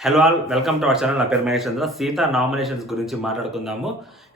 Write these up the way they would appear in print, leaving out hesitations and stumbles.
Hello all, welcome to our channel. నా పేరు మహేష్ చంద్ర. Sita nominations గురించి మాట్లాడుకుందాము.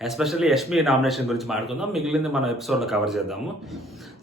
ఎస్పెషల్లీ యష్మి నామినేషన్ గురించి మాట్లాడుకుందాం. మిగిలింది మనం ఎపిసోడ్లో కవర్ చేద్దాము.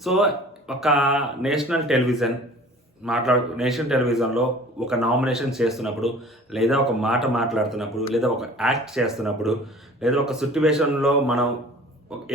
సో ఒక నేషనల్ టెలివిజన్లో ఒక నామినేషన్ చేస్తున్నప్పుడు, లేదా ఒక మాట మాట్లాడుతున్నప్పుడు, లేదా ఒక యాక్ట్ చేస్తున్నప్పుడు, లేదా ఒక సిట్యువేషన్లో మనం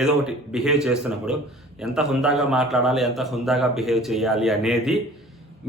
ఏదో ఒకటి బిహేవ్ చేస్తున్నప్పుడు ఎంత హుందాగా మాట్లాడాలి, ఎంత హుందాగా బిహేవ్ చేయాలి అనేది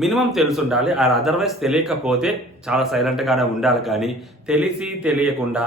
మినిమం తెలిసి ఉండాలి. అదర్వైజ్ తెలియకపోతే చాలా సైలెంట్గానే ఉండాలి. కానీ తెలిసి తెలియకుండా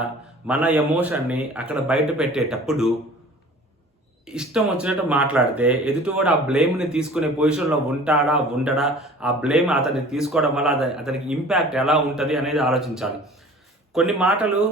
మన ఎమోషన్ని అక్కడ బయట పెట్టేటప్పుడు ఇష్టం వచ్చినట్టు మాట్లాడితే ఎదుటివాడు ఆ బ్లేమ్ని తీసుకునే పొజిషన్లో ఉంటాడా ఉండడా, ఆ బ్లేమ్ అతన్ని తీసుకోవడం వల్ల అతనికి ఇంపాక్ట్ ఎలా ఉంటుంది అనేది ఆలోచించాలి. కొన్ని మాటలు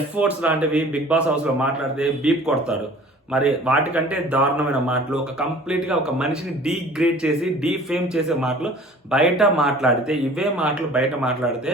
ఎఫ్వర్ట్స్ లాంటివి బిగ్ బాస్ హౌస్లో మాట్లాడితే బీప్ కొడతారు. మరి వాటికంటే దారుణమైన మాటలు, ఒక కంప్లీట్గా ఒక మనిషిని డీగ్రేడ్ చేసి డీఫేమ్ చేసే మాటలు బయట మాట్లాడితే, ఇవే మాటలు బయట మాట్లాడితే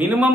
మినిమం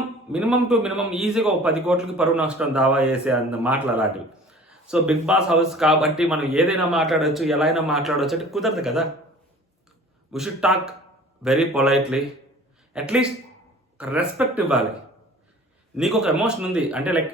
టు మినిమం ఈజీగా ఒక 10 కోట్లకి పరువు నష్టం దావా వేసే అంత మాటలు అలాంటివి. సో బిగ్ బాస్ హౌస్ కాబట్టి మనం ఏదైనా మాట్లాడవచ్చు, ఎలా అయినా మాట్లాడవచ్చు అంటే కుదరదు కదా. We should talk very politely. At least ఒక రెస్పెక్ట్ ఇవ్వాలి. నీకు ఒక ఎమోషన్ ఉంది అంటే, లైక్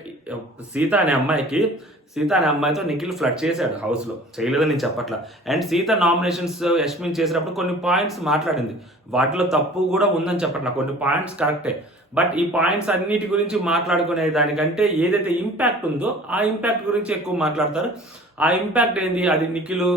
సీత అనే అమ్మాయితో నిఖిల్ ఫ్లడ్ చేశాడు హౌస్లో, చేయలేదని నేను చెప్పట్లా. అండ్ సీత నామినేషన్స్ యష్మిన్ చేసినప్పుడు కొన్ని పాయింట్స్ మాట్లాడింది, వాటిలో తప్పు కూడా ఉందని చెప్పట్లా, కొన్ని పాయింట్స్ కరెక్టే. బట్ ఈ పాయింట్స్ అన్నిటి గురించి మాట్లాడుకునే దానికంటే ఏదైతే ఇంపాక్ట్ ఉందో ఆ ఇంపాక్ట్ గురించి ఎక్కువ మాట్లాడతారు. ఆ ఇంపాక్ట్ ఏంది, అది Nikhil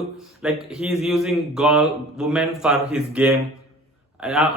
like he's using women for his game,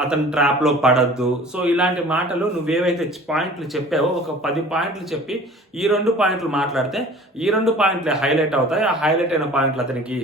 అతను ట్రాప్లో పడద్దు. సో ఇలాంటి మాటలు నువ్వేవైతే పాయింట్లు చెప్పావో ఒక 10 పాయింట్లు చెప్పి ఈ 2 పాయింట్లు మాట్లాడితే ఈ 2 పాయింట్లు హైలైట్ అవుతాయి. ఆ హైలైట్ అయిన పాయింట్లు అతనికి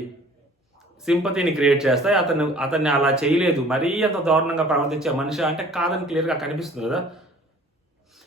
సింపతిని క్రియేట్ చేస్తాయి. అతన్ని అలా చేయలేదు, మరీ అంత దారుణంగా ప్రవర్తించే మనిషి అంటే కాదని క్లియర్గా కనిపిస్తుంది కదా.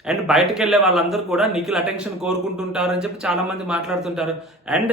అండ్ బయటకు వెళ్ళే వాళ్ళందరూ కూడా నిఖిల్ అటెన్షన్ కోరుకుంటుంటారు అని చెప్పి చాలా మంది మాట్లాడుతుంటారు. అండ్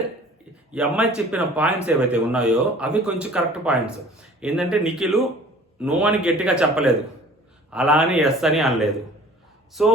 ఈ అమ్మాయి చెప్పిన పాయింట్స్ ఏవైతే ఉన్నాయో అవి కొంచెం కరెక్ట్ పాయింట్స్. ఏంటంటే నిఖిల్ నో అని గట్టిగా చెప్పలేదు, అలా అని ఎస్ అని అనలేదు. సో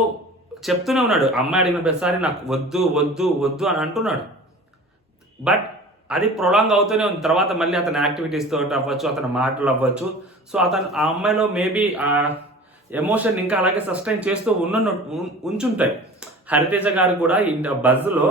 చెప్తూనే ఉన్నాడు, అమ్మాయి అడిగిన ప్రతిసారి నాకు వద్దు వద్దు వద్దు అని అంటున్నాడు. బట్ అది ప్రొలాంగ్ అవుతూనే ఉంది. తర్వాత మళ్ళీ అతని యాక్టివిటీస్ తోటి అవ్వచ్చు, అతని మాటలు అవ్వచ్చు. సో ఆ అమ్మాయిలో మేబీ ఎమోషన్ ఇంకా అలాగే సస్టైన్ చేస్తూ ఉంచుంటాయి. హరితేజ గారు కూడా బజ్లో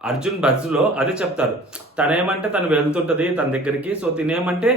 అర్జున్ బజ్లో అదే చెప్తారు, తనేమంటే తను వెళ్తుంటది తన దగ్గరికి, సో తినేమంటే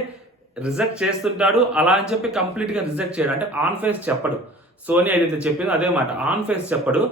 రిజెక్ట్ చేస్తుంటాడు. అలా అని చెప్పి కంప్లీట్గా రిజెక్ట్ చేయడు, అంటే ఆన్ ఫేస్ చెప్పడు. సోనీ ఏదైతే చెప్పిందో అదే మాట, ఆన్ ఫేస్ చెప్పడు.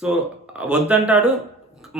సో వద్దంటాడు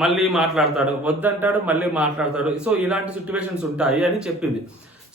మళ్ళీ మాట్లాడతాడు, వద్దంటాడు మళ్ళీ మాట్లాడతాడు. సో ఇలాంటి సిచ్యువేషన్స్ ఉంటాయి అని చెప్పింది.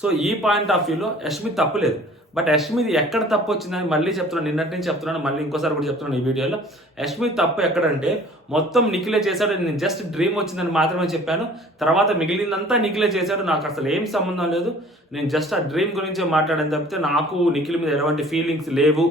సో ఈ పాయింట్ ఆఫ్ వ్యూలో యష్మి తప్పులేదు. బట్ యష్మిది ఎక్కడ తప్పు వచ్చిందని మళ్ళీ చెప్తున్నాను, నిన్నటి నుంచి చెప్తున్నాను, మళ్ళీ ఇంకోసారి కూడా చెప్తున్నాను ఈ వీడియోలో. యష్మి తప్పు ఎక్కడంటే మొత్తం నిఖిలే చేశాడు, నేను జస్ట్ డ్రీమ్ వచ్చిందని మాత్రమే చెప్పాను. తర్వాత మిగిలిందంతా నిఖిలే చేశాడు, నాకు అసలు ఏం సంబంధం లేదు, నేను జస్ట్ ఆ డ్రీమ్ గురించే మాట్లాడని తప్పితే నాకు నిఖిల్ మీద ఎటువంటి ఫీలింగ్స్ లేవు,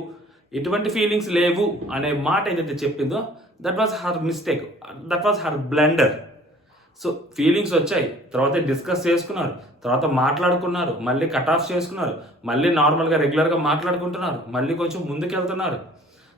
ఎటువంటి ఫీలింగ్స్ లేవు అనే మాట ఏదైతే చెప్పిందో that was her mistake, that was her blunder. So feelings వచ్చాయి, తర్వాత డిస్కస్ చేసుకున్నారు, తర్వాత మాట్లాడుకున్నారు, మళ్ళీ కట్ ఆఫ్ చేసుకున్నారు, మళ్ళీ నార్మల్గా రెగ్యులర్గా మాట్లాడుకుంటున్నారు, మళ్ళీ కొంచెం ముందుకెళ్తున్నారు.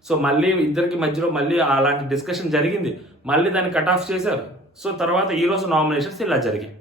సో మళ్ళీ ఇద్దరికి మధ్యలో మళ్ళీ అలాంటి డిస్కషన్ జరిగింది, మళ్ళీ దాన్ని కట్ ఆఫ్ చేశారు. సో తర్వాత ఈరోజు నామినేషన్స్ ఇలా జరిగాయి.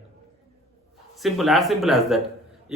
Simple as that.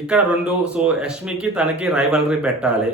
ఇక్కడ 2 సో యష్మికి తనకి రైవలరీ పెట్టాలి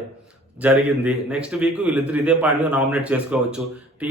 జరిగింది. నెక్స్ట్ వీక్ వీళ్ళిద్దరు ఇదే పాయింట్గా నామినేట్ చేసుకోవచ్చు.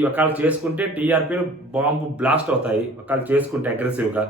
ఒకళ్ళు చేసుకుంటే టీఆర్పీలు బాంబు బ్లాస్ట్ అవుతాయి, ఒకళ్ళు చేసుకుంటే అగ్రెసివ్గా.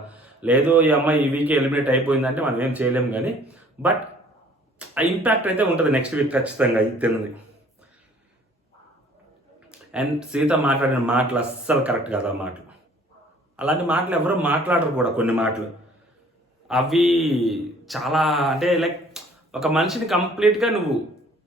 లేదు ఈ అమ్మాయి ఈ వీక్ ఎలిమినేట్ అయిపోయిందంటే మనం ఏం చేయలేము. కానీ బట్ ఆ ఇంపాక్ట్ అయితే ఉంటుంది నెక్స్ట్ వీక్ ఖచ్చితంగా, ఇది తెలియదు. అండ్ సీత మాట్లాడిన మాటలు అస్సలు కరెక్ట్ కాదు. ఆ మాటలు, అలాంటి మాటలు ఎవరు మాట్లాడరు కూడా. కొన్ని మాటలు అవి చాలా అంటే లైక్ ఒక మనిషిని కంప్లీట్గా నువ్వు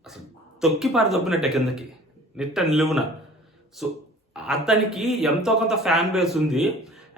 అసలు తొక్కి పారదొబ్బినట్టే కిందకి నిలువున. సో అతనికి ఎంతో కొంత ఫ్యాన్ బేస్ ఉంది.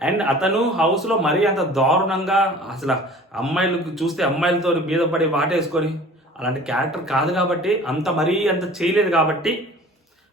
అండ్ అతను హౌస్లో మరీ అంత దారుణంగా అసలు అమ్మాయిలు చూస్తే అమ్మాయిలతో మీద పడి వాటేసుకొని అలాంటి క్యారెక్టర్ కాదు కాబట్టి, అంత మరీ అంత చేయలేదు కాబట్టి,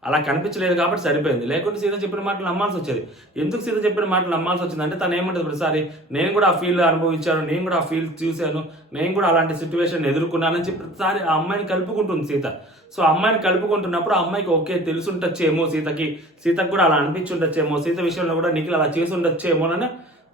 అలా కనిపించలేదు కాబట్టి సరిపోయింది. లేకుంటే సీత చెప్పిన మాటలు నమ్మాల్సి వచ్చేది. ఎందుకు సీత చెప్పిన మాటలు నమ్మాల్సి వచ్చింది అంటే, తను ఏమంటుంది ప్రతిసారి, నేను కూడా ఆ ఫీల్ అనుభవించాను, నేను కూడా ఆ ఫీల్ చూశాను, నేను కూడా అలాంటి సిచ్యువేషన్ ఎదుర్కొన్నానని చెప్పి ప్రతిసారి ఆ అమ్మాయిని కలుపుకుంటుంది సీత. సో అమ్మాయిని కలుపుకుంటున్నప్పుడు ఆ అమ్మాయికి ఓకే తెలుసుండొచ్చేమో, సీతకు కూడా అలా అనిపించుండొచ్చేమో, సీత విషయంలో కూడా నిఖిల్ అలా చేసి ఉండొచ్చేమో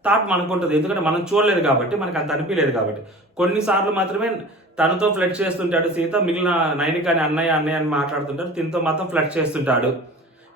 థాట్ మనకుంటుంది. ఎందుకంటే మనం చూడలేదు కాబట్టి, మనకు అంత అనిపించలేదు కాబట్టి. కొన్నిసార్లు మాత్రమే తనతో ఫ్లడ్ చేస్తుంటాడు సీత, మిగిలిన నైనికాని అన్నయ్య అన్నయ్య అని మాట్లాడుతుంటారు, దీంతో మాత్రం ఫ్లడ్ చేస్తుంటాడు.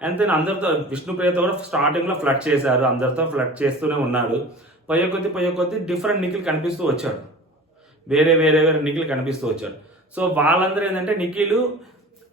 అండ్ దెన్ అందరితో విష్ణుప్రియతో కూడా స్టార్టింగ్లో ఫ్లడ్ చేశారు, అందరితో ఫ్లడ్ చేస్తూనే ఉన్నాడు. పోయే కొద్దీ డిఫరెంట్ నిఖిల్ కనిపిస్తూ వచ్చాడు, వేరే నిఖిల్ కనిపిస్తూ వచ్చాడు. సో వాళ్ళందరూ ఏంటంటే నిఖిల్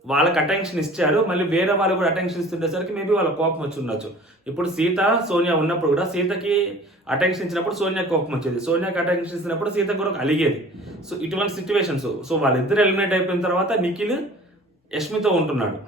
వాళ్ళకి అటెన్షన్ ఇచ్చారు, మళ్ళీ వేరే వాళ్ళు కూడా అటెన్షన్ ఇస్తుండేసరికి మేబీ వాళ్ళ కోపం వచ్చి ఉండొచ్చు. ఇప్పుడు సీత సోనియా ఉన్నప్పుడు కూడా సీతకి అటెన్షన్ ఇచ్చినప్పుడు సోనియా కోపం వచ్చేది, సోనియాకి అటెన్షన్ ఇచ్చినప్పుడు సీత కూడా అలిగేది. సో ఇటువంటి సిచ్యువేషన్స్. సో వాళ్ళిద్దరు ఎలిమినేట్ అయిపోయిన తర్వాత నిఖిల్ యష్మితో ఉంటున్నాడు.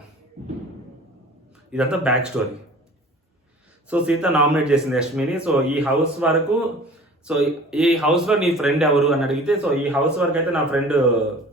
ఇదంతా back story. So Sita nominate చేసింది యష్మిని. సో ఈ హౌస్ వరకు, సో ఈ హౌస్లో నీ ఫ్రెండ్ ఎవరు అని అడిగితే, సో ఈ హౌస్ వరకు అయితే నా ఫ్రెండ్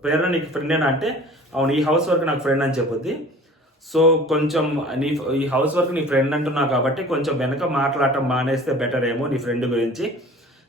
ప్రేరణ నీకు ఫ్రెండేనా అంటే అవును ఈ హౌస్ వరకు నాకు ఫ్రెండ్ అని చెప్పొద్ది. సో కొంచెం ఈ హౌస్ వరకు నీ ఫ్రెండ్ అంటున్నావు కాబట్టి కొంచెం వెనక మాట్లాడటం మానేస్తే బెటర్ ఏమో నీ ఫ్రెండ్ గురించి.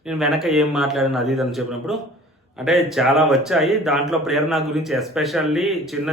నేను వెనక ఏం మాట్లాడాను అది అని చెప్పినప్పుడు అంటే చాలా వచ్చాయి, దాంట్లో ప్రేరణ గురించి ఎస్పెషల్లీ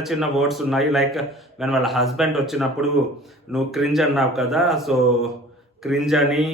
చిన్న వర్డ్స్ ఉన్నాయి. లైక్ నేను వాళ్ళ హస్బెండ్ వచ్చినప్పుడు నువ్వు క్రింజ్ అన్నావు కదా, సో క్రింజ్ అని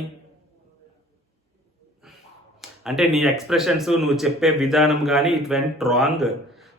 అంటే నీ ఎక్స్ప్రెషన్స్ నువ్వు చెప్పే విధానం కానీ ఇట్ వెంట్ రాంగ్.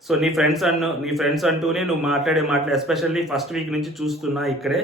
సో నీ ఫ్రెండ్స్ అంటూనే నువ్వు మాట్లాడే ఎస్పెషల్లీ ఫస్ట్ వీక్ నుంచి చూస్తున్నా ఇక్కడే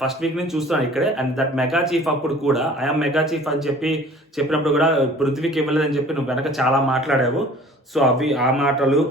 ఫస్ట్ వీక్ నుంచి చూస్తున్నాను ఇక్కడే. అండ్ దట్ మెగా చీఫ్ అప్పుడు కూడా ఐఎమ్ మెగా చీఫ్ అని చెప్పినప్పుడు కూడా పృథ్వీకి ఇవ్వలేదని చెప్పి నువ్వు వెనక చాలా మాట్లాడావు. సో అవి ఆ మాటలు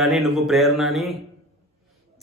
కానీ నువ్వు ప్రేరణని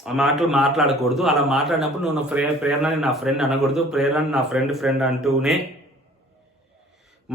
ఆ మాటలు మాట్లాడకూడదు. అలా మాట్లాడినప్పుడు నువ్వు ప్రేరణని నా ఫ్రెండ్ అనకూడదు, ప్రేరణ నా ఫ్రెండ్ అంటూనే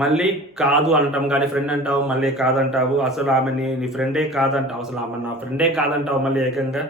మళ్ళీ కాదు అంటాం కానీ ఫ్రెండ్ అంటావు, మళ్ళీ కాదంటావు, అసలు ఆమె నీ ఫ్రెండే కాదంటావు, అసలు ఆమె నా ఫ్రెండే కాదంటావు మళ్ళీ ఏకంగా.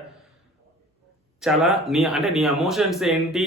చాలా నీ ఎమోషన్స్ ఏంటి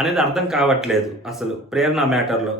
అనేది అర్థం కావట్లేదు అసలు ప్రేరణ మ్యాటర్లో.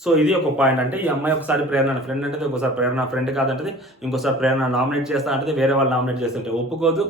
సో ఇది ఒక పాయింట్. అంటే ఈ అమ్మాయి ఒకసారి ప్రేరణ ఫ్రెండ్ అంటే, ఒకసారి ప్రేరణ ఫ్రెండ్ కాదంటది, ఇంకోసారి ప్రేరణ నామినేట్ చేస్తా అంటే వేరే వాళ్ళు నామినేట్ చేస్తుంటే ఒప్పుకోదు.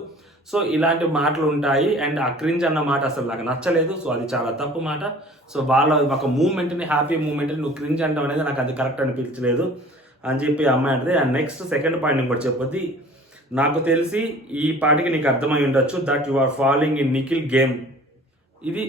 సో ఇలాంటి మాటలు ఉంటాయి. అండ్ ఆ క్రింజ్ అన్న మాట అసలు నాకు నచ్చలేదు. సో అది చాలా తప్పు మాట. సో వాళ్ళ ఒక మూమెంట్ని, హ్యాపీ మూమెంట్ని నువ్వు క్రింజ్ అంటాం అనేది నాకు అది కరెక్ట్ అనిపించలేదు అని చెప్పి అమ్మాయి అంటది. అండ్ నెక్స్ట్ సెకండ్ పాయింట్ ఇంకోటి చెప్పొద్ది, నాకు తెలిసి ఈ పాటికి నీకు అర్థమై ఉండొచ్చు that you are following in Nikhil game. ఇది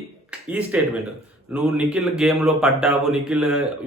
ఈ స్టేట్మెంట్, నువ్వు నిఖిల్ గేమ్లో పడ్డావు,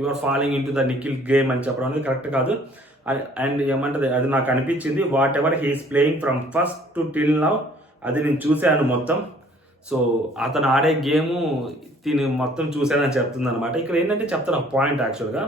you are following into the Nikhil game అని చెప్పడం అనేది కరెక్ట్ కాదు. అండ్ ఏమంటది అది నాకు అనిపించింది, whatever he's playing from first to till now అది నేను చూశాను మొత్తం. సో అతను ఆడే గేము దీన్ని మొత్తం చూశానని చెప్తుంది అనమాట. ఇక్కడ ఏంటంటే చెప్తాను పాయింట్ యాక్చువల్గా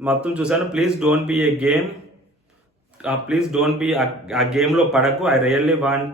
మొత్తం చూశాను. ప్లీజ్ డోంట్ బీ ఆ గేమ్లో పడకు. I really want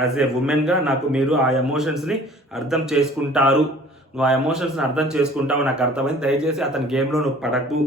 as a ఉమెన్గా నాకు మీరు ఆ ఎమోషన్స్ని అర్థం చేసుకుంటారు, నువ్వు ఆ ఎమోషన్స్ని అర్థం చేసుకుంటావు నాకు అర్థమైంది, దయచేసి అతని గేమ్లో నువ్వు పడకు.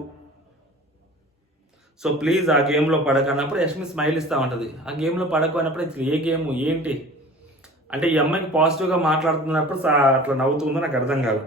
సో ప్లీజ్ ఆ గేమ్లో పడకు అన్నప్పుడు యష్మి స్మైల్ ఇస్తా ఉంటుంది. ఆ గేమ్లో పడకు అన్నప్పుడు ఇది ఏ గేమ్ ఏంటి అంటే ఈ అమ్మాయికి పాజిటివ్గా మాట్లాడుతున్నప్పుడు అట్లా నవ్వుతుందో నాకు అర్థం కాదు.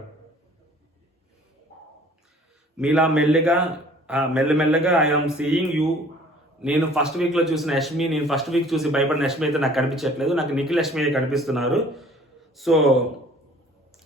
మీలా మెల్లమెల్లగా ఐఎమ్ సీయింగ్ యూ. నేను ఫస్ట్ వీక్లో చూసిన యష్మి, నేను ఫస్ట్ వీక్ చూసి భయపడిన యష్మి అయితే నాకు కనిపించట్లేదు, నాకు నిఖిల్ యష్మి కనిపిస్తున్నారు. సో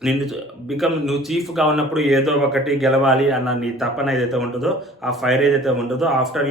నువ్వు చీఫ్గా ఉన్నప్పుడు ఏదో ఒకటి గెలవాలి అన్న నీ తపన ఏదైతే ఉంటుందో, ఆ ఫైర్ ఏదైతే ఉంటుందో, after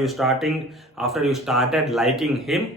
you started liking him,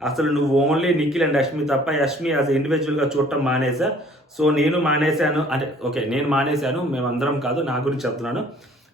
అసలు నువ్వు ఓన్లీ నిఖిల్ అండ్ యష్మి తప్ప యష్మి యాజ్ ఇండివిజువల్గా చూడటం మానేసా. సో నేను మానేశాను అంటే ఓకే నేను మానేశాను, మేమందరం కాదు, నా గురించి చెప్తున్నాను.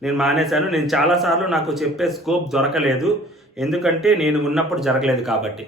నేను మానేశాను. నేను చాలాసార్లు నాకు చెప్పే స్కోప్ దొరకలేదు, ఎందుకంటే నేను ఉన్నప్పుడు జరగలేదు కాబట్టి.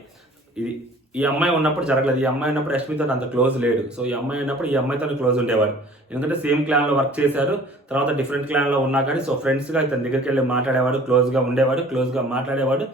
ఈ అమ్మాయి ఉన్నప్పుడు జరగలేదు. ఈ అమ్మాయి ఉన్నప్పుడు యష్మితో అంత క్లోజ్ లేడు. సో ఈ అమ్మాయి ఉన్నప్పుడు ఈ అమ్మాయితో క్లోజ్ ఉండేవాడు, ఎందుకంటే సేమ్ క్లాన్లో వర్క్ చేశారు, తర్వాత డిఫరెంట్ క్లాన్లో ఉన్నా కానీ సో ఫ్రెండ్స్గా ఇతని దగ్గరికి వెళ్ళి మాట్లాడేవాడు, క్లోజ్గా ఉండేవాడు, క్లోజ్గా మాట్లాడేవాడు.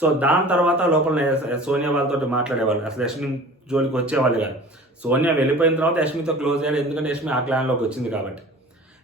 సో దాని తర్వాత లోపల సోనియా వాళ్ళతో మాట్లాడేవాళ్ళు, అసలు యష్మి జోలికి వచ్చేవాళ్ళు కాదు. సోనియా వెళ్ళిపోయిన తర్వాత యష్మితో క్లోజ్ అయ్యాడు, ఎందుకంటే యష్మి ఆ క్లాన్లోకి వచ్చింది కాబట్టి.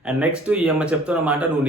అండ్ నెక్స్ట్ ఈ అమ్మ చెప్తున్న మాట, నువ్వు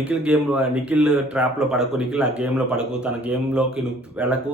నిఖిల్ ట్రాప్లో పడకు, నిఖిల్ ఆ గేమ్లో పడకు, తన గేమ్లోకి నువ్వు వెళ్ళకు,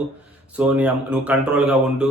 సో నువ్వు కంట్రోల్గా ఉండు.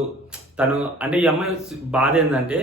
తను అంటే ఈ అమ్మాయి బాధ ఏంటంటే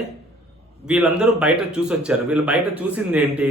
వీళ్ళందరూ బయట చూసి వచ్చారు, వీళ్ళు బయట చూసింది ఏంటి,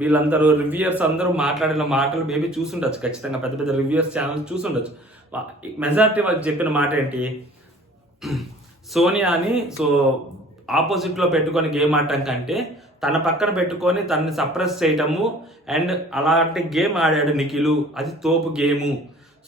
వీళ్ళందరూ రివ్యూయర్స్ అందరూ మాట్లాడిన మాటలు మేబీ చూసుండొచ్చు, ఖచ్చితంగా పెద్ద పెద్ద రివ్యూయర్స్ ఛానల్ చూసుండొచ్చు. మెజారిటీ వాళ్ళు చెప్పిన మాట ఏంటి, సోనియాని సో ఆపోజిట్లో పెట్టుకొని గేమ్ ఆడటం కంటే తన పక్కన పెట్టుకొని తనని సప్రెస్ చేయటము, అండ్ అలాంటి గేమ్ ఆడాడు నిఖిల్, అది తోపు game.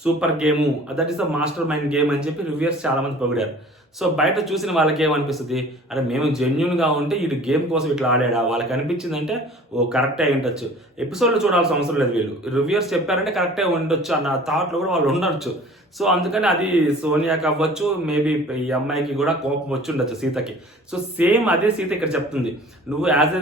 Super game, that is the master mind game అని చెప్పి రివ్యూయర్స్ చాలా మంది పొగిడారు. సో బయట చూసిన వాళ్ళకి ఏమనిపిస్తుంది, అరే మేము జెన్యున్గా ఉంటే వీడు గేమ్ కోసం ఇట్లా ఆడాడా, వాళ్ళకి అనిపించిందంటే ఓ కరెక్టే అయి ఉండొచ్చు, ఎపిసోడ్లో చూడాల్సిన అవసరం లేదు, వీళ్ళు రివ్యూయర్స్ చెప్పారంటే కరెక్టే ఉండొచ్చు అన్న థాట్లో కూడా వాళ్ళు ఉండొచ్చు. సో అందుకని అది సోనియాకి అవ్వచ్చు, మేబీ ఈ అమ్మాయికి కూడా కోపం వచ్చి ఉండొచ్చు సీతకి. సో సేమ్ అదే సీత ఇక్కడ చెప్తుంది, నువ్వు యాజ్ ఎ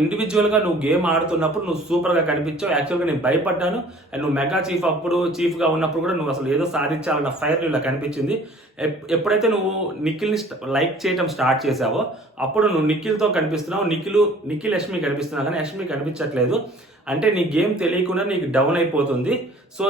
ఇండివిజువల్గా నువ్వు గేమ్ ఆడుతున్నప్పుడు నువ్వు సూపర్గా కనిపించావు, యాక్చువల్గా నేను భయపడ్డాను, అండ్ నువ్వు మెగా చీఫ్ అప్పుడు చీఫ్గా ఉన్నప్పుడు కూడా నువ్వు అసలు ఏదో సాధించాలన్న ఫైర్ ఇలా కనిపించింది. ఎప్పుడైతే నువ్వు నిఖిల్ని లైక్ చేయడం స్టార్ట్ చేసావో అప్పుడు నువ్వు నిఖిల్తో కనిపిస్తున్నావు, నిఖిల్ యష్మి కనిపిస్తున్నావు, కానీ యష్మి కనిపించట్లేదు, అంటే నీ గేమ్ తెలియకుండా నీకు డౌన్ అయిపోతుంది. సో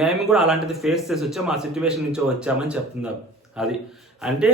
మేము కూడా అలాంటిది ఫేస్ చేసి వచ్చాం, ఆ సిచ్యువేషన్ నుంచి వచ్చామని చెప్తున్నారు. అది అంటే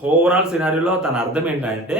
ఓవరాల్ సినారీలో తన అర్థం ఏంటంటే,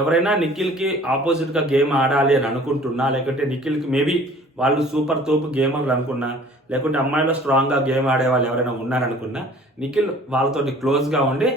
ఎవరైనా నిఖిల్కి ఆపోజిట్గా గేమ్ ఆడాలి అని అనుకుంటున్నా, లేకుంటే నిఖిల్కి మేబీ వాళ్ళు సూపర్ తోపు గేమర్లు అనుకున్నా, లేకుంటే అమ్మాయిలో స్ట్రాంగ్గా గేమ్ ఆడే వాళ్ళు ఎవరైనా ఉన్నారనుకున్నా, నిఖిల్ వాళ్ళతోటి క్లోజ్గా ఉండి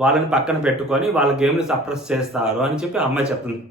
వాళ్ళని పక్కన పెట్టుకొని వాళ్ళ గేమ్ని సప్రెస్ చేస్తారు అని చెప్పి అమ్మాయి చెప్తుంది.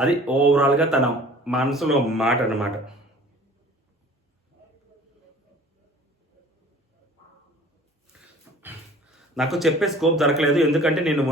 అది ఓవరాల్గా తన మనసులో మాట అన్నమాట. నాకు చెప్పే స్కోప్ దొరకలేదు, ఎందుకంటే నేను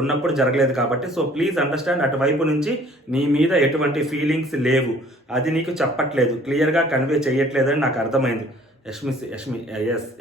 ఉన్నప్పుడు జరగలేదు కాబట్టి. సో ప్లీజ్ అండర్స్టాండ్, అటువైపు నుంచి నీ మీద ఎటువంటి ఫీలింగ్స్ లేవు, అది నీకు చెప్పట్లేదు, క్లియర్గా కన్వే చేయట్లేదని నాకు అర్థమైంది. యష్మి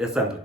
ఎస్ అంటారు,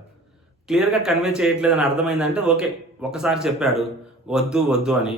క్లియర్గా కన్వే చేయట్లేదని అర్థమైందంటే ఓకే, ఒకసారి చెప్పాడు వద్దు అని,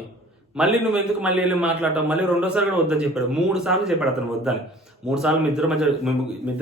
మళ్ళీ నువ్వు ఎందుకు మళ్ళీ వెళ్ళి మాట్లాడటం, మళ్ళీ రెండోసారి కూడా వద్దని చెప్పాడు, 3 సార్లు చెప్పాడు అతను వద్దని. 3 సార్లు మీ ఇద్దరి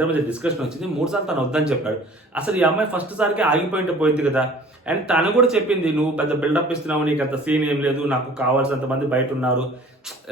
మధ్య డిస్కషన్ వచ్చింది, 3 సార్లు తను వద్దని చెప్పాడు. అసలు ఈ అమ్మాయి ఫస్ట్ సారికి ఆగిపోయింటే పోయింది కదా. అండ్ తను కూడా చెప్పింది, నువ్వు పెద్ద బిల్డప్ ఇస్తున్నావు, నీకు అంత సీన్ ఏం లేదు, నాకు కావాల్సినంత మంది బయట ఉన్నారు,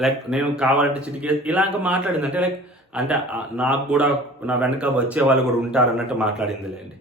లైక్ నేను కావాలంటే చిటికి ఇలా ఇంకా మాట్లాడింది. అంటే లైక్ అంటే నాకు కూడా నా వెనక వచ్చే వాళ్ళు కూడా ఉంటారు అన్నట్టు మాట్లాడింది లేండి.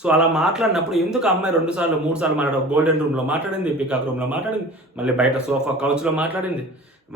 సో అలా మాట్లాడినప్పుడు ఎందుకు అమ్మాయి 2 సార్లు 3 సార్లు మాట్లాడారు, గోల్డెన్ రూమ్లో మాట్లాడింది, పికాక్ రూమ్లో మాట్లాడింది, మళ్ళీ బయట సోఫా కౌచ్లో మాట్లాడింది,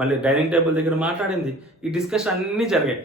మళ్ళీ డైనింగ్ టేబుల్ దగ్గర మాట్లాడింది, ఈ డిస్కషన్ అన్నీ జరిగాయి.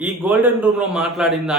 ఈ గోల్డెన్ రూమ్లో మాట్లాడిన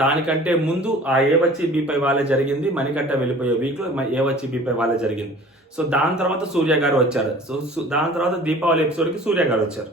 దానికంటే ముందు ఆ ఏవచ్చి బీపై వాళ్ళే జరిగింది, మణికంఠ వెళ్ళిపోయే వీక్లో ఏవచ్చి బీపై వాళ్ళే జరిగింది. సో దాని తర్వాత సూర్య గారు వచ్చారు, సో దాని తర్వాత దీపావళి ఎపిసోడ్కి సూర్య గారు వచ్చారు.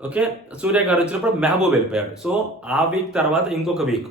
ఓకే, సూర్య గారు వచ్చినప్పుడు మెహబూబ్ వెళ్ళిపోయాడు. సో ఆ వీక్ తర్వాత ఇంకొక వీక్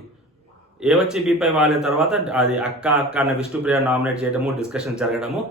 ఏవచ్చి బీపై వాళ్ళ తర్వాత అది అక్క అన్న విష్ణుప్రియ నామినేట్ చేయడము, డిస్కషన్ జరగడము,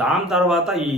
దాని తర్వాత ఈ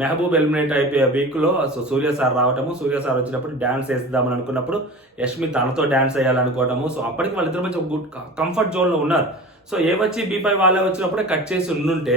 మెహబూబ్ ఎలిమినేట్ అయిపోయే వీక్లో సో సూర్య సార్ రావటము, సూర్య సార్ వచ్చినప్పుడు డ్యాన్స్ వేద్దామని అనుకున్నప్పుడు యష్మి తనతో డ్యాన్స్ వేయాలనుకోవటము. సో అప్పటికి వాళ్ళిద్దరు మంచి గుడ్ కంఫర్ట్ జోన్లో ఉన్నారు. సో ఏవచ్చి బీపై వాళ్ళే వచ్చినప్పుడే కట్ చేసి ఉండుంటే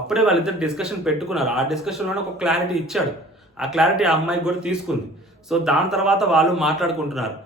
అప్పుడే వాళ్ళిద్దరు డిస్కషన్ పెట్టుకున్నారు. ఆ డిస్కషన్లోనే ఒక క్లారిటీ ఇచ్చాడు, ఆ క్లారిటీ ఆ అమ్మాయికి కూడా తీసుకుంది. సో దాని తర్వాత వాళ్ళు మాట్లాడుకుంటున్నారు.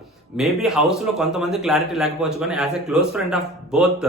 మేబీ హౌస్లో కొంతమంది క్లారిటీ లేకపోవచ్చు, కానీ as a close friend of both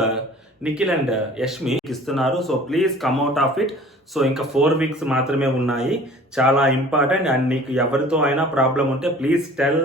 Nikhil and Yashmi ఇస్తున్నారు. So please come out of it. So ఇంకా 4 వీక్స్ మాత్రమే ఉన్నాయి, చాలా ఇంపార్టెంట్. అండ్ నీకు ఎవరితో అయినా ప్రాబ్లం ఉంటే please tell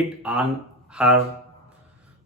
it on her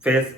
face.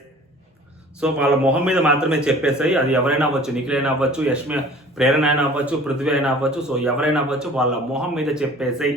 So వాళ్ళ మొహం మీద మాత్రమే చెప్పేసాయి, అది ఎవరైనా అవ్వచ్చు, నిఖిల్ అయినా అవ్వచ్చు, యష్మి ప్రేరణ అయినా అవ్వచ్చు, పృథ్వీ అయినా అవ్వచ్చు, సో ఎవరైనా అవ్వచ్చు, వాళ్ళ మొహం మీద చెప్పేసాయి.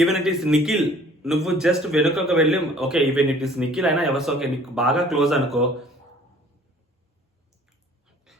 ఈవెన్ ఇట్ ఈస్ నిఖిల్, నువ్వు జస్ట్ వెనుకకు వెళ్ళి okay even it is Nikhil అయినా ఎవరు ఓకే నీకు బాగా క్లోజ్ అనుకో,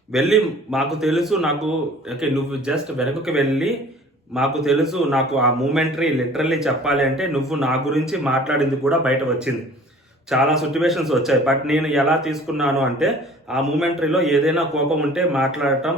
వెళ్ళి మాకు తెలుసు నాకు ఓకే నువ్వు జస్ట్ వెనకకి వెళ్ళి మాకు తెలుసు నాకు ఆ మూమెంటరీ లిటరల్లీ చెప్పాలి అంటే నువ్వు నా గురించి మాట్లాడింది కూడా బయట వచ్చింది, చాలా సిచ్యువేషన్స్ వచ్చాయి. బట్ నేను ఎలా తీసుకున్నాను అంటే ఆ మూమెంటరీలో ఏదైనా కోపం ఉంటే మాట్లాడటం,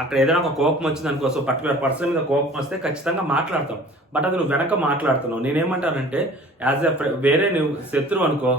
అక్కడ ఏదైనా ఒక కోపం వచ్చింది అనుకో, సో పర్టికులర్ పర్సన్ మీద కోపం వస్తే ఖచ్చితంగా మాట్లాడతాం. బట్ అది నువ్వు వెనక మాట్లాడుతున్నావు. నేనేమంటానంటే యాజ్ ఎ వేరే నువ్వు శత్రువు అనుకో,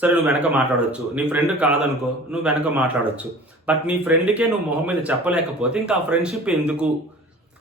సరే నువ్వు వెనక మాట్లాడవచ్చు, నీ ఫ్రెండ్ కాదనుకో నువ్వు వెనక మాట్లాడవచ్చు. బట్ నీ ఫ్రెండ్కే నువ్వు మొహం మీద చెప్పలేకపోతే ఇంకా ఆ ఫ్రెండ్షిప్ ఎందుకు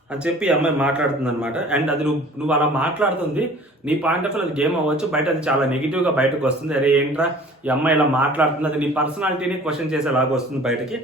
అని చెప్పి అమ్మాయి మాట్లాడుతుంది అనమాట. అండ్ అది నువ్వు అలా మాట్లాడుతుంది, నీ పాయింట్ ఆఫ్ వ్యూ అది గేమ్ అవ్వచ్చు, బయట అది చాలా నెగిటివ్గా బయటకు వస్తుంది. అరే ఏంట్రా ఈ అమ్మాయి ఇలా మాట్లాడుతుంది, అది నీ పర్సనాలిటీని క్వశ్చన్ చేసేలాగా వస్తుంది బయటకి.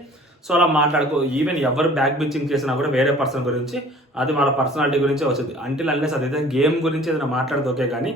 సో అలా మాట్లాడుకో. ఈవెన్ ఎవరు బ్యాక్ బిచ్చింగ్ చేసినా కూడా వేరే పర్సన్ గురించి అది వాళ్ళ పర్సనాలిటీ గురించే వచ్చింది. అంటిల్ అన్లెస్ అదైతే గేమ్ గురించి ఏదైనా మాట్లాడితే కానీ,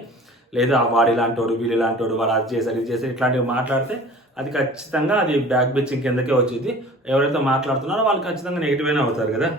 లేదా వాడు ఇలాంటోడు వీళ్ళు ఇలాంటోడు వాడు అది చేశారు ఇది చేశారు ఇట్లాంటివి మాట్లాడితే అది ఖచ్చితంగా అది బ్యాక్ బిచ్చింగ్ కిందకే వచ్చింది. ఎవరైతే మాట్లాడుతున్నారో వాళ్ళు ఖచ్చితంగా నెగిటివ్ అయినా అవుతారు కదా.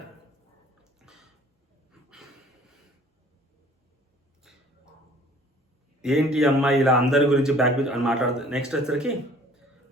ఏంటి అమ్మాయి ఇలా అందరి గురించి బ్యాక్ బిచ్ అని మాట్లాడుతుంది. నెక్స్ట్ వచ్చరికి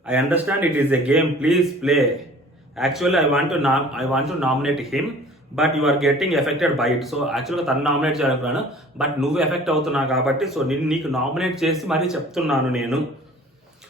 I understand it is a game, please play. Actually I want to nominate him but you are getting affected by it. So యాక్చువల్గా తను నామినేట్ చేయాలనుకున్నాను, బట్ నువ్వు ఎఫెక్ట్ అవుతున్నావు కాబట్టి సో నేను నీకు నామినేట్ చేసి మరీ చెప్తున్నాను నేను.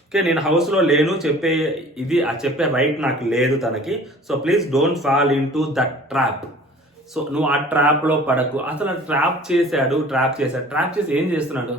ఓకే, నేను హౌస్లో లేను, చెప్పే రైట్ నాకు లేదు తనకి. So please don't fall in to that trap. So నువ్వు ఆ ట్రాప్లో పడకు. అసలు ట్రాప్ చేసి ఏం చేస్తున్నాడు?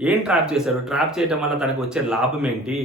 ఏం ట్రాప్ చేశాడు? ట్రాప్ చేయడం వల్ల తనకు వచ్చే లాభం ఏంటి?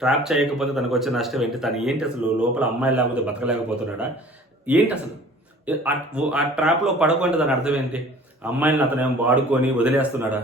ట్రాప్ చేయకపోతే తనకు వచ్చే నష్టం ఏంటి? తను ఏంటి అసలు లోపల అమ్మాయి లేకపోతే బతకలేకపోతున్నాడా ఏంటి అసలు? ఆ ట్రాప్లో పడకుంటే దాని అర్థం ఏంటి? అమ్మాయిని అతను వాడుకొని వదిలేస్తున్నాడా?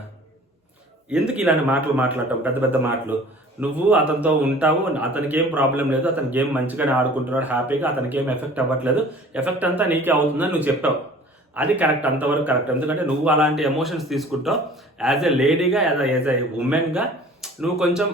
ఎందుకు ఇలాంటి మాటలు మాట్లాడటం, పెద్ద పెద్ద మాటలు? నువ్వు అతనితో ఉంటావు, అతనికి ఏం ప్రాబ్లం లేదు, అతని గేమ్ మంచిగానే ఆడుకుంటున్నాడు హ్యాపీగా, అతనికి ఏం ఎఫెక్ట్ అవ్వట్లేదు, ఎఫెక్ట్ అంతా నీకే అవుతుందని నువ్వు చెప్పావు. అది కరెక్ట్, అంతవరకు కరెక్ట్. ఎందుకంటే నువ్వు అలాంటి ఎమోషన్స్ తీసుకుంటావు. యాజ్ ఎ లేడీగా, యాజ్ ఎ ఉమెన్గా నువ్వు కొంచెం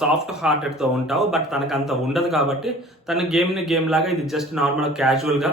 సాఫ్ట్ హార్టెడ్తో ఉంటావు. బట్ తనకు అంత ఉండదు కాబట్టి తన గేమ్ లాగా ఇది జస్ట్ నార్మల్ క్యాజువల్గా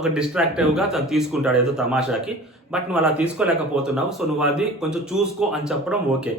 ఒక డిస్ట్రాక్టివ్గా తను తీసుకుంటాడు ఏదో తమాషాకి. బట్ నువ్వు అలా తీసుకోలేకపోతున్నావు. సో నువ్వు అది కొంచెం చూసుకో అని చెప్పడం ఓకే.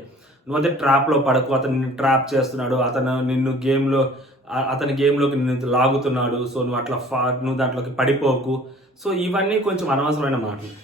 నువ్వు అదే ట్రాప్లో పడకు, అతను నిన్ను ట్రాప్ చేస్తున్నాడు, అతని గేమ్లోకి నిన్ను లాగుతున్నాడు, సో నువ్వు నువ్వు దాంట్లోకి పడిపోకు. సో ఇవన్నీ కొంచెం అనవసరమైన మాటలు.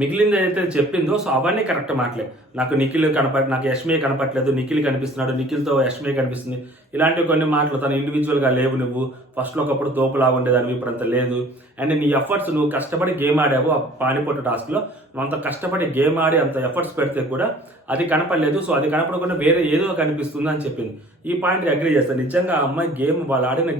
మిగిలింది ఏదైతే చెప్పిందో సో అవన్నీ కరెక్ట్ మాటలే. నాకు యష్మి కనపట్లేదు, నిఖిల్ కనిపిస్తున్నాడు, నిఖిల్తో యష్మి కనిపిస్తుంది, ఇలాంటివి కొన్ని మాటలు. తను ఇండివిజువల్గా లేవు, నువ్వు ఫస్ట్లో ఒకప్పుడు తోపులాగా ఉండేదాన్ని, ఇప్పుడు అంత లేదు. అండ్ నీ ఎఫర్ట్స్, నువ్వు కష్టపడి గేమ్ ఆడావు ఆ పానిపోటు టాస్క్లో, నువ్వు అంత కష్టపడి గేమ్ ఆడి అంత ఎఫర్ట్స్ పెడితే కూడా అది కనపడలేదు. సో అది కనపడకుండా వేరే ఏదో కనిపిస్తుంది అని చెప్పింది. ఈ పాయింట్ అగ్రీ చేస్తాను. నిజంగా ఆ అమ్మాయి వాళ్ళు ఆడిన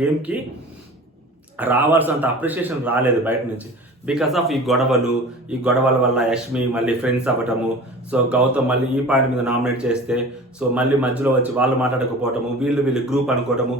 గేమ్కి రావాల్సినంత అప్రిషియేషన్ రాలేదు బయట నుంచి. బికాస్ ఆఫ్ ఈ గొడవల వల్ల యష్మి మళ్ళీ ఫ్రెండ్స్ అవ్వటము, సో గౌతమ్ మళ్ళీ ఈ పాయింట్ మీద నామినేట్ చేస్తే సో మళ్ళీ మధ్యలో వచ్చి వాళ్ళు మాట్లాడకపోవటము, వీళ్ళు గ్రూప్ అనుకోవటము,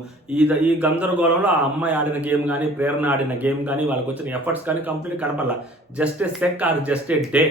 ఈ గందరగోళంలో ఆ అమ్మాయి ఆడిన గేమ్ కానీ, ప్రేరణ ఆడిన గేమ్ కానీ, వాళ్ళకి వచ్చిన ఎఫర్ట్స్ కానీ కంప్లీట్ కనపడాల. Just a sec or just a day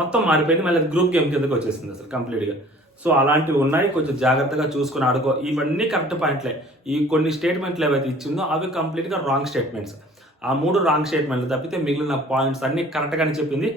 మొత్తం మారిపోయింది. మళ్ళీ గ్రూప్ గేమ్ కిందకి వచ్చేసింది అసలు కంప్లీట్గా. సో అలాంటివి ఉన్నాయి, కొంచెం జాగ్రత్తగా చూసుకొని ఆడుకో. ఇవన్నీ కరెక్ట్ పాయింట్లే. ఈ కొన్ని స్టేట్మెంట్లు ఏవైతే ఇచ్చిందో అవి కంప్లీట్గా రాంగ్ స్టేట్మెంట్స్. ఆ 3 రాంగ్ స్టేట్మెంట్లు తప్పితే మిగిలిన పాయింట్స్ అన్నీ కరెక్ట్గానే చెప్పింది.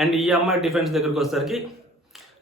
అండ్ ఈ అమ్మాయి డిఫెన్స్ దగ్గరికి వచ్చేసరికి,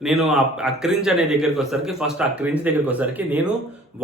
నేను ఆ క్రింజ్ అనే దగ్గరికి వచ్చేసరికి, ఫస్ట్ ఆ క్రింజ్ దగ్గరికి వచ్చేసరికి నేను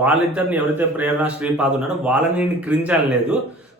వాళ్ళిద్దరిని ఎవరైతే ప్రేరణ శ్రీపాద్ ఉన్నాడో వాళ్ళని నేను క్రింజ్ అనలేదు.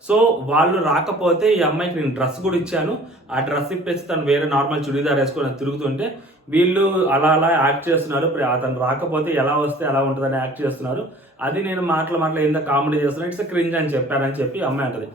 సో వాళ్ళు రాకపోతే ఈ అమ్మాయికి నేను డ్రెస్ కూడా ఇచ్చాను. ఆ డ్రెస్ ఇప్పేసి తను వేరే నార్మల్ చుడీదార్ వేసుకొని తిరుగుతుంటే వీళ్ళు అలా యాక్ట్ చేస్తున్నారు. అతను రాకపోతే ఎలా వస్తే ఎలా ఉంటుందని యాక్ట్ చేస్తున్నారు. అది నేను మాటలు ఏందో కామెడీ చేస్తున్నాను, ఇట్స్ క్రింజ్ అని చెప్పారని చెప్పి అమ్మాయి అంటది.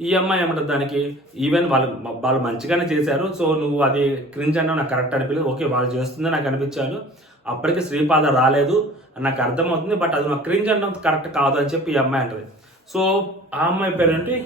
ఈ అమ్మాయి ఏమంటుంది దానికి, ఈవెన్ వాళ్ళు మంచిగానే చేశారు, సో నువ్వు అది క్రింజ్ అన్నా నాకు కరెక్ట్ అనిపించలేదు. ఓకే, వాళ్ళు చేస్తుందని నాకు అనిపించాను, అప్పటికి శ్రీపాద రాలేదు అని నాకు అర్థమవుతుంది, బట్ అది నాకు క్రింజ్ అన్నం కరెక్ట్ కాదు అని చెప్పి ఈ అమ్మాయి అంటది. సో ఆ అమ్మాయి పేరేంటి,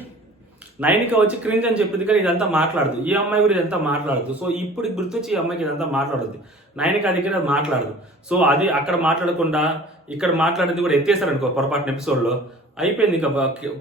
నైనిక వచ్చి క్రింజ్ అని చెప్పింది, కానీ ఇదంతా మాట్లాడదు. ఈ అమ్మాయి కూడా ఇదంతా మాట్లాడదు. సో ఇప్పుడు గుర్తొచ్చి ఈ అమ్మాయికి ఇదంతా మాట్లాడద్దు. నైనిక దగ్గర మాట్లాడదు. సో అది అక్కడ మాట్లాడకుండా ఇక్కడ మాట్లాడేది కూడా ఎత్తేసారనుకో పొరపాటున ఎపిసోడ్లో, అయిపోయింది. ఇంకా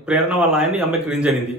ప్రేరణ వాళ్ళ ఆయన్ని ఈ అమ్మాయి క్రింజ్ అనింది.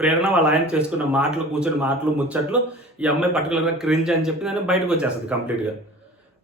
ప్రేరణ వాళ్ళ ఆయన చేసుకున్న కూర్చొని మాటలు ముచ్చట్లు ఈ అమ్మాయి పర్టికులర్గా క్రింజ్ అని చెప్పి దాన్ని బయటకు వచ్చేస్తుంది కంప్లీట్గా.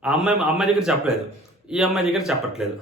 ఆ అమ్మాయి దగ్గర చెప్పలేదు, ఈ అమ్మాయి దగ్గర చెప్పట్లేదు.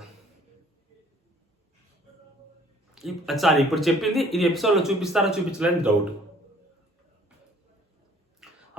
సారీ, ఇప్పుడు చెప్పింది ఇది ఎపిసోడ్లో చూపిస్తారా చూపించలేని డౌట్.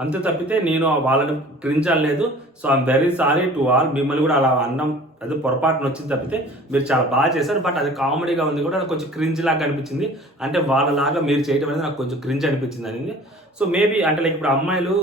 అంతే తప్పితే నేను వాళ్ళని క్రింజ్ అనలేదు. So I'm very sorry to all. మిమ్మల్ని కూడా అలా అన్నం అది పొరపాటున వచ్చింది తప్పితే మీరు చాలా బాగా చేశారు, బట్ అది కామెడీగా ఉంది కూడా, నాకు కొంచెం క్రింజ్ లాగా అనిపించింది. అంటే వాళ్ళలాగా మీరు చేయడం అనేది నాకు కొంచెం క్రింజ్ అనిపించింది అనేది. సో మేబీ అంటే లైక్ ఇప్పుడు అమ్మాయిలు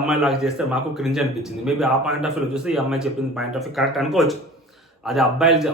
అమ్మాయిలాగా చేస్తే మాకు క్రింజ్ అనిపించింది. మేబీ ఆ పాయింట్ ఆఫ్ వ్యూలో చూస్తే ఈ అమ్మాయి చెప్పింది పాయింట్ ఆఫ్ వ్యూ కరెక్ట్ అనుకోవచ్చు. అది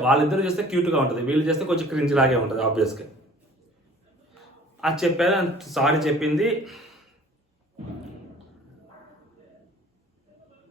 వాళ్ళిద్దరు చేస్తే క్యూట్గా ఉంటుంది, వీళ్ళు చేస్తే కొంచెం క్రింజ్ లాగే ఉంటుంది ఆబ్వియస్గా. అది చెప్పారు, సారీ చెప్పింది.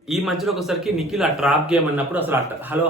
ఈ మధ్యలో ఒకసారికి నిఖిల్ ఆ ట్రాప్ గేమ్ అన్నప్పుడు అసలు hello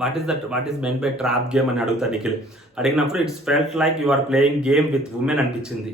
what is meant by trap game అని అడుగుతారు నిఖిల్. అడిగినప్పుడు it's felt like you are playing game with women అనిపించింది.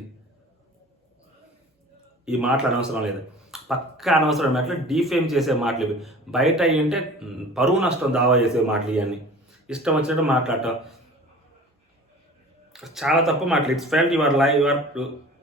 ఈ మాటలు అనవసరం లేదు, పక్కా అనవసరం మాటలు, డీఫేమ్ చేసే మాటలు ఇవి. బయట అయ్యింటే పరువు నష్టం దావా చేసే మాటలు ఇవన్నీ, ఇష్టం వచ్చినట్టు మాట్లాడటం చాలా తప్పు మాటలు. It's felt you are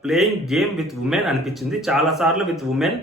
playing game with women అనిపించింది. చాలాసార్లు with women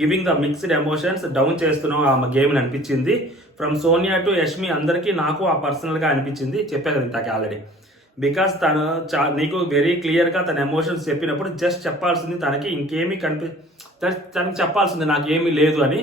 giving the mixed emotions down చేస్తున్నాం ఆ గేమ్ని అనిపించింది. ఫ్రమ్ సోనియా టు యష్మి అందరికీ నాకు ఆ పర్సనల్గా అనిపించింది. చెప్పే కదా ఇంతకీ ఆల్రెడీ. బికాస్ తను నీకు వెరీ క్లియర్గా తన ఎమోషన్స్ చెప్పినప్పుడు జస్ట్ చెప్పాల్సింది, తనకి ఇంకేమీ తనకి చెప్పాల్సింది నాకేమీ లేదు అని.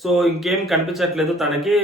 సో ఇంకేం కనిపించట్లేదు తనకి,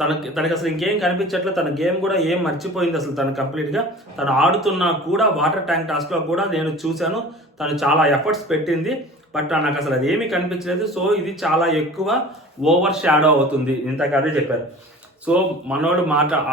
తనకి అసలు ఇంకేం కనిపించట్లేదు, తన గేమ్ కూడా ఏం మర్చిపోయింది అసలు తను కంప్లీట్గా. తను ఆడుతున్నా కూడా వాటర్ ట్యాంక్ టాస్క్లో కూడా నేను చూశాను, తను చాలా ఎఫర్ట్స్ పెట్టింది, బట్ నాకు అసలు అది ఏమీ కనిపించలేదు. సో ఇది చాలా ఎక్కువ ఓవర్ షాడో అవుతుంది, ఇంతకదే చెప్పారు. సో మనోడు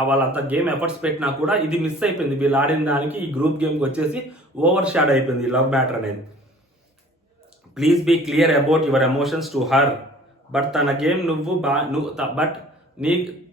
వాళ్ళంతా గేమ్ ఎఫర్ట్స్ పెట్టినా కూడా ఇది మిస్ అయిపోయింది. వీళ్ళు ఆడిన దానికి ఈ గ్రూప్ గేమ్కి వచ్చేసి ఓవర్ షాడో అయిపోయింది లవ్ మ్యాటర్ అనేది. Please be clear about your emotions to her. But తన గేమ్ బట్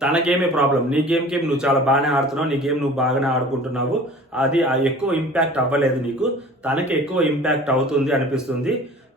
తన గేమే ప్రాబ్లం. నీ గేమ్కి నువ్వు చాలా బాగానే ఆడుతున్నావు, నీ గేమ్ నువ్వు బాగానే ఆడుకుంటున్నావు, అది ఎక్కువ ఇంపాక్ట్ అవ్వలేదు నీకు, తనకి ఎక్కువ ఇంపాక్ట్ అవుతుంది అనిపిస్తుంది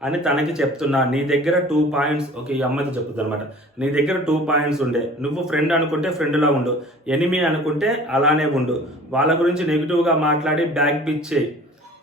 అని తనకి చెప్తున్నా. నీ దగ్గర 2 పాయింట్స్, ఓకే ఈ అమ్మాయితో చెప్తుంది అనమాట, నీ దగ్గర 2 పాయింట్స్ ఉండే, నువ్వు ఫ్రెండ్ అనుకుంటే ఫ్రెండ్లా ఉండు, ఎనిమీ అనుకుంటే అలానే ఉండు, వాళ్ళ గురించి నెగిటివ్గా మాట్లాడి బ్యాక్ బిచ్ చేయి.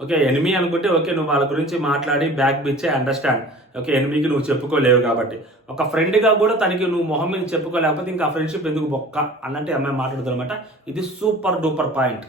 ఓకే ఎనిమీ అనుకుంటే ఓకే నువ్వు వాళ్ళ గురించి మాట్లాడి బ్యాక్ బిచ్చే, అండర్స్టాండ్. ఓకే ఎనిమీకి నువ్వు చెప్పుకోలేవు కాబట్టి, ఒక ఫ్రెండ్గా కూడా తనకి నువ్వు మొహం మీద చెప్పుకోలేకపోతే ఇంకా ఫ్రెండ్షిప్ ఎందుకు బొక్క అన్నట్టు అమ్మాయి మాట్లాడుతుంది అనమాట. ఇది సూపర్ డూపర్ పాయింట్.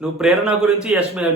నువ్వు ప్రేరణ గురించి,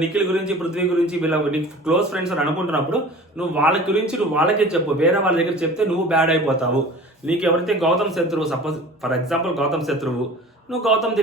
నిఖిల్ గురించి, పృథ్వీ గురించి, నీకు క్లోజ్ ఫ్రెండ్స్ అని అనుకుంటున్నప్పుడు నువ్వు వాళ్ళ గురించి నువ్వు వాళ్ళకే చెప్పు, వేరే వాళ్ళ దగ్గర చెప్తే నువ్వు బ్యాడ్ అయిపోతావు. నీకు ఎవరైతే గౌతమ్ శత్రువు, సపోజ్ ఫర్ ఎగ్జాంపుల్ గౌతమ్ శత్రువు, నువ్వు గౌతమ్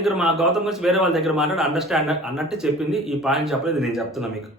గురించి వేరే వాళ్ళ దగ్గర మాట్లాడు, అండర్స్టాండ్ అన్నట్టు చెప్పింది. ఈ పాయింట్ చెప్పలేదు, నేను చెప్తున్నా మీకు.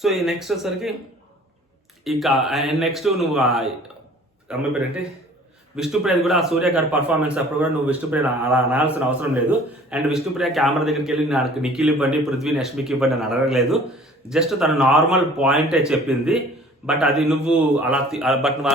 సో ఈ నెక్స్ట్ వచ్చేసరికి ఇక నెక్స్ట్ నువ్వు అమ్మాయి పేరు ఏంటి, విష్ణుప్రియ కూడా ఆ సూర్య గారి పర్ఫార్మెన్స్ అప్పుడు కూడా నువ్వు విష్ణుప్రియ అలా అనాల్సిన అవసరం లేదు. అండ్ విష్ణుప్రియ కెమెరా దగ్గరికి వెళ్ళి నాకు నిఖిల్ ఇవ్వండి, పృథ్వీ యష్మికి ఇవ్వండి అని అడగలేదు. జస్ట్ తను నార్మల్ పాయింటే చెప్పింది, బట్ అది నువ్వు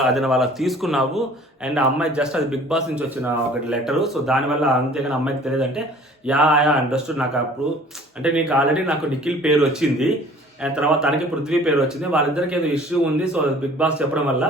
అది వాళ్ళకి తీసుకున్నావు. అండ్ ఆ అమ్మాయి జస్ట్ అది బిగ్ బాస్ నుంచి వచ్చిన ఒక లెటరు, సో దానివల్ల అంతేగాని అమ్మాయికి తెలియదు అంటే యా అండర్స్టూడ్. నాకు అప్పుడు అంటే నాకు నిఖిల్ పేరు వచ్చింది, అండ్ తర్వాత తనకి పృథ్వీ పేరు వచ్చింది, వాళ్ళిద్దరికి ఏదో ఇష్యూ ఉంది. సో బిగ్ బాస్ చెప్పడం వల్ల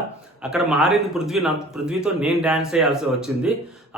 అక్కడ మారింది పృథ్వీతో నేను డ్యాన్స్ చేయాల్సి వచ్చింది.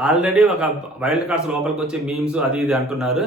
ఆల్రెడీ ఒక వైల్డ్ కార్డ్స్ లోపలికి వచ్చే మీమ్స్ అది ఇది అంటున్నారు.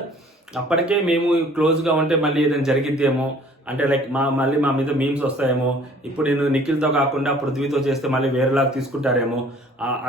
అప్పటికే మేము క్లోజ్గా ఉంటే మళ్ళీ ఏదైనా జరిగిద్దేమో, అంటే లైక్ మళ్ళీ మా మీద మీమ్స్ వస్తాయేమో, ఇప్పుడు నేను నిఖిల్తో కాకుండా పృథ్వీతో చేస్తే మళ్ళీ వేరేలాగా తీసుకుంటారేమో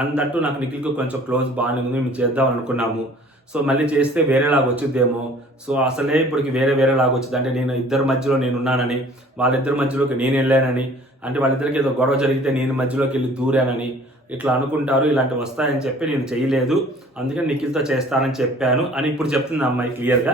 అందట్టు నాకు నిఖిల్కి కొంచెం క్లోజ్ బాండింగ్ ఉంది, మేము చేద్దాం అనుకున్నాము. సో మళ్ళీ చేస్తే వేరేలాగా వచ్చిద్దేమో, సో అసలే ఇప్పటికి వేరేలాగా వచ్చింది, అంటే నేను ఇద్దరి మధ్యలో నేను ఉన్నానని, వాళ్ళిద్దరి మధ్యలోకి నేను వెళ్ళానని, అంటే వాళ్ళిద్దరికి ఏదో గొడవ జరిగితే నేను మధ్యలోకి వెళ్ళి దూరానని ఇట్లా అనుకుంటారు, ఇలాంటివి వస్తాయని చెప్పి నేను చేయలేదు, అందుకని నిఖిల్తో చేస్తానని చెప్పాను అని ఇప్పుడు చెప్తుంది అమ్మాయి క్లియర్గా.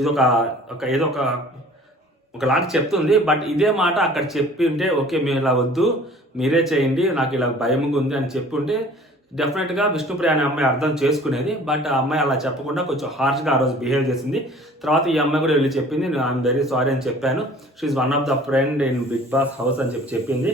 ఇది ఏదో ఒకలాగా చెప్తుంది. బట్ ఇదే మాట అక్కడ చెప్పి ఉంటే ఓకే మీరు ఇలా వద్దు మీరే చేయండి, నాకు ఇలా భయంగా ఉంది అని చెప్పి ఉంటే డెఫినెట్గా విష్ణుప్రియ అనే అమ్మాయి అర్థం చేసుకునేది. బట్ ఆ అమ్మాయి అలా చెప్పకుండా కొంచెం హార్ష్గా ఆ రోజు బిహేవ్ చేసింది. తర్వాత ఈ అమ్మాయి కూడా వెళ్ళి చెప్పింది, ఐఎమ్ వెరీ సారీ అని చెప్పాను, she one of the friend in Bigg Boss house అని చెప్పింది.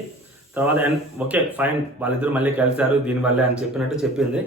తర్వాత ఓకే ఫైన్ వాళ్ళిద్దరు మళ్ళీ కలిశారు దీనివల్లే అని చెప్పినట్టు చెప్పింది.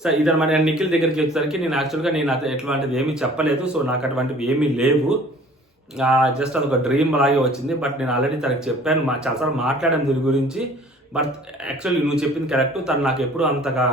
సో ఇదనమాట. నేను నిఖిల్ దగ్గరికి వచ్చేసరికి నేను యాక్చువల్గా ఎట్లాంటిది ఏమీ చెప్పలేదు, సో నాకు అటువంటివి ఏమీ లేవు, జస్ట్ అదొక డ్రీమ్ లాగే వచ్చింది. బట్ నేను ఆల్రెడీ తనకి చెప్పాను, చాలాసార్లు మాట్లాడాను దీని గురించి. బట్ యాక్చువల్లీ నువ్వు చెప్పింది కరెక్ట్, తను నాకు ఎప్పుడు అంతగా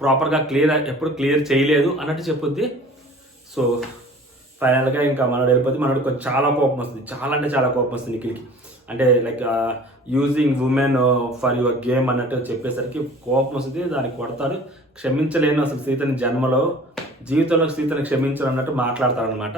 ప్రాపర్గా ఎప్పుడు క్లియర్ చేయలేదు అన్నట్టు చెప్పుద్ది. సో ఫైనల్గా ఇంకా మనోడు వెళ్ళిపోతే మనోడికి చాలా కోపం వస్తుంది, చాలా అంటే చాలా కోపం వస్తుంది నిఖిల్కి. అంటే like using women for your game అన్నట్టు చెప్పేసరికి కోపం వస్తుంది, దానికి కొడతాడు. క్షమించలేను అసలు సీతని జీవితంలో సీతని క్షమించను అన్నట్టు మాట్లాడతాడు అనమాట.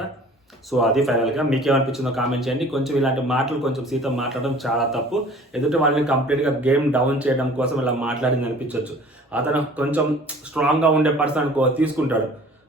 సో అది ఫైనల్గా మీకేమనిపించిందో కామెంట్ చేయండి. కొంచెం ఇలాంటి మాటలు కొంచెం సీత మాట్లాడడం చాలా తప్పు, ఎదుటి వాళ్ళని కంప్లీట్గా గేమ్ డౌన్ చేయడం కోసం ఇలా మాట్లాడింది అనిపించవచ్చు. అతను కొంచెం స్ట్రాంగ్గా ఉండే పర్సన్ అనుకో తీసుకుంటాడు,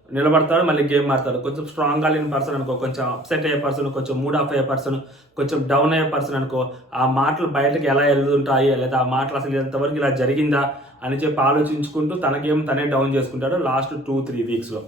నిలబడతాడు, మళ్ళీ గేమ్ ఆడతాడు. కొంచెం స్ట్రాంగ్గా లేని పర్సన్ అనుకో, కొంచెం అప్సెట్ అయ్యే పర్సన్, కొంచెం మూడ్ ఆఫ్ అయ్యే పర్సన్, కొంచెం డౌన్ అయ్యే పర్సన్ అనుకో, ఆ మాటలు బయటకు ఎలా వెళ్తుంటాయి, లేదా ఆ మాటలు అసలు ఎంతవరకు ఇలా జరిగిందా అని చెప్పి ఆలోచించుకుంటూ తన గేమ్ తనే డౌన్ చేసుకుంటాడు లాస్ట్ 2-3 వీక్స్లో.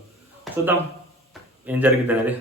చూద్దాం ఏం జరిగింది అనేది.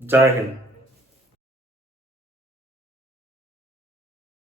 జై హింద్.